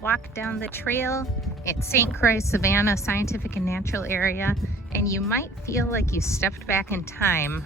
walk down the trail at St. Croix Savanna Scientific and Natural Area, and you might feel like you stepped back in time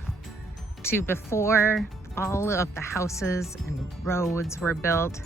to before all of the houses and roads were built,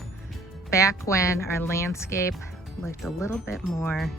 back when our landscape looked a little bit more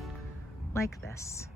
like this.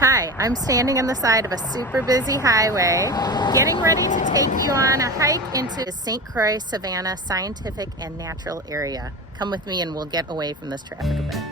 Hi, I'm standing on the side of a super busy highway, getting ready to take you on a hike into the St. Croix Savanna Scientific and Natural Area. Come with me and we'll get away from this traffic a bit.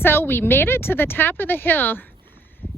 So we made it to the top of the hill.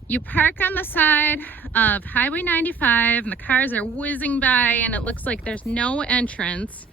You park on the side of Highway 95 and the cars are whizzing by and it looks like there's no entrance.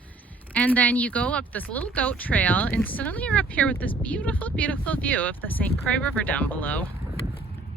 And then you go up this little goat trail and suddenly you're up here with this beautiful, beautiful view of the St. Croix River down below.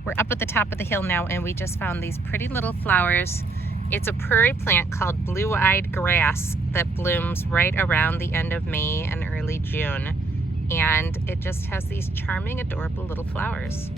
We're up at the top of the hill now and we just found these pretty little flowers. It's a prairie plant called blue-eyed grass that blooms right around the end of May and early June. And it just has these charming, adorable little flowers.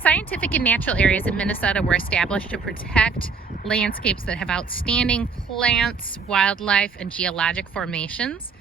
Scientific and natural areas in Minnesota were established to protect landscapes that have outstanding plants, wildlife, and geologic formations.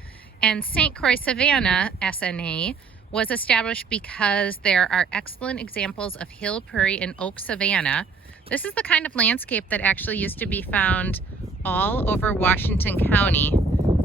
And St. Croix Savanna SNA was established because there are excellent examples of hill, prairie, and oak savanna. This is the kind of landscape that actually used to be found all over Washington County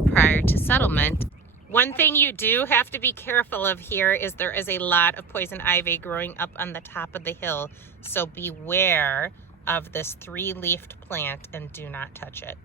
prior to settlement. One thing you do have to be careful of here is there is a lot of poison ivy growing up on the top of the hill. So beware of this three-leafed plant and do not touch it.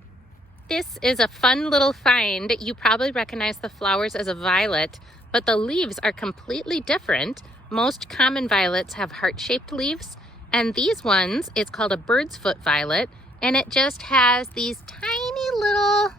This is a fun little find. You probably recognize the flowers as a violet, but the leaves are completely different. Most common violets have heart-shaped leaves, and these ones, it's called a bird's foot violet, and it just has these tiny little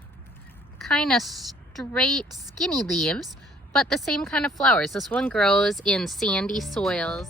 kind of straight, skinny leaves, but the same kind of flowers. This one grows in sandy soils.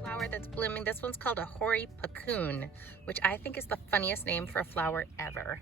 Flower that's blooming, this one's called a Hoary puccoon, which I think is the funniest name for a flower ever.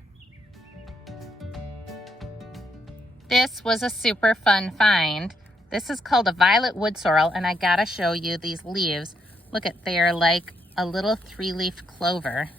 This was a super fun find. This is called a violet wood sorrel, and I gotta show you these leaves. Look at, they're like a little three-leaf clover.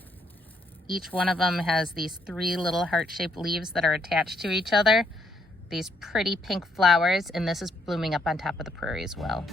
Each one of them has these three little heart-shaped leaves that are attached to each other. These pretty pink flowers, and this is blooming up on top of the prairie as well.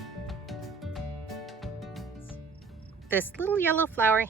This little yellow flower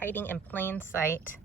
hiding in plain sight,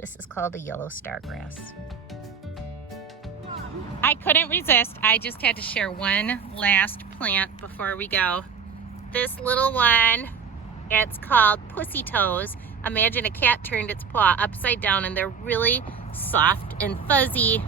this is called a yellow stargrass. I couldn't resist. I just had to share one last plant before we go. This little one, it's called Pussytoes. Imagine a cat turned its paw upside down, and they're really soft and fuzzy.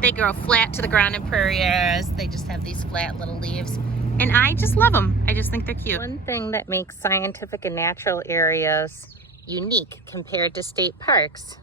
They grow flat to the ground in prairie areas. They just have these flat little leaves. And I just love them. I just think they're cute. One thing that makes scientific and natural areas unique compared to state parks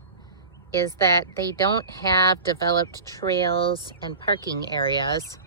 is that they don't have developed trails and parking areas.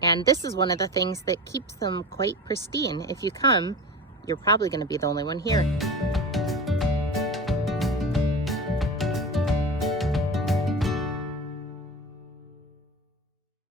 And this is one of the things that keeps them quite pristine. If you come, you're probably going to be the only one here.